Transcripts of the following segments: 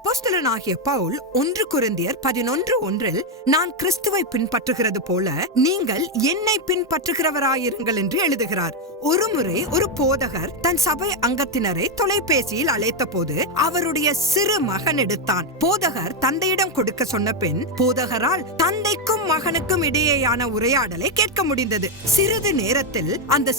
அப்போஸ்தலனாகிய பவுல் 1 கொரிந்தியர் 11:1 நான் கிறிஸ்துவை பின்பற்றுகிறது போல நீங்கள் என்னை பின்பற்றுகிறவராயிருங்கள் என்று எழுதுகிறார். ஒருமுறை ஒரு போதகர் தன் சபை அங்கத்தினரை தொலைபேசியில் அழைத்த போது அவருடைய சிறு மகன் எடுத்தான். போதகர் தந்தையிடம் கொடுக்க சொன்ன பின் போதகரால் தந்தைக்கும் மகனுக்கும் இடையேயான உரையாடலை கேட்க முடிந்தது. சிறிது நேரத்தில் அந்த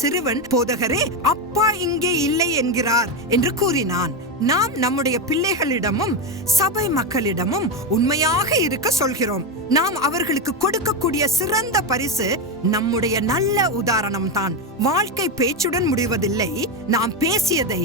சிறுவன் போதகரே அப்பா இங்கே இல்லை என்கிறார் என்று கூறினான். நாம் நம்முடைய பிள்ளைகளிடமும் சபை மக்களிடமும் உண்மையாக இருக்க சொல்கிறோம். நாம் அவர்களுக்கு கொடுக்கக்கூடிய சிறந்த பரிசு நம்முடைய நல்ல உதாரணம் தான். வாழ்க்கை பேச்சுடன் முடிவதில்லை, நாம் பேசியதை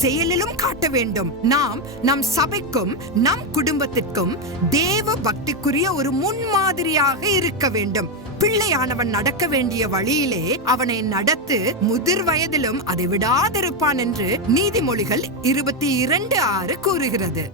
செயலிலும் காட்ட வேண்டும். நாம் நம் சபைக்கும் நம் குடும்பத்திற்கும் தேவ பக்திக்குரிய ஒரு முன்மாதிரியாக இருக்க வேண்டும். பிள்ளையானவன் நடக்க வேண்டிய வழியிலே அவனை நடத்து, முதிர் வயதிலும் அதை விடாதிருப்பான் என்று நீதிமொழிகள் 22:6 கூறுகிறது.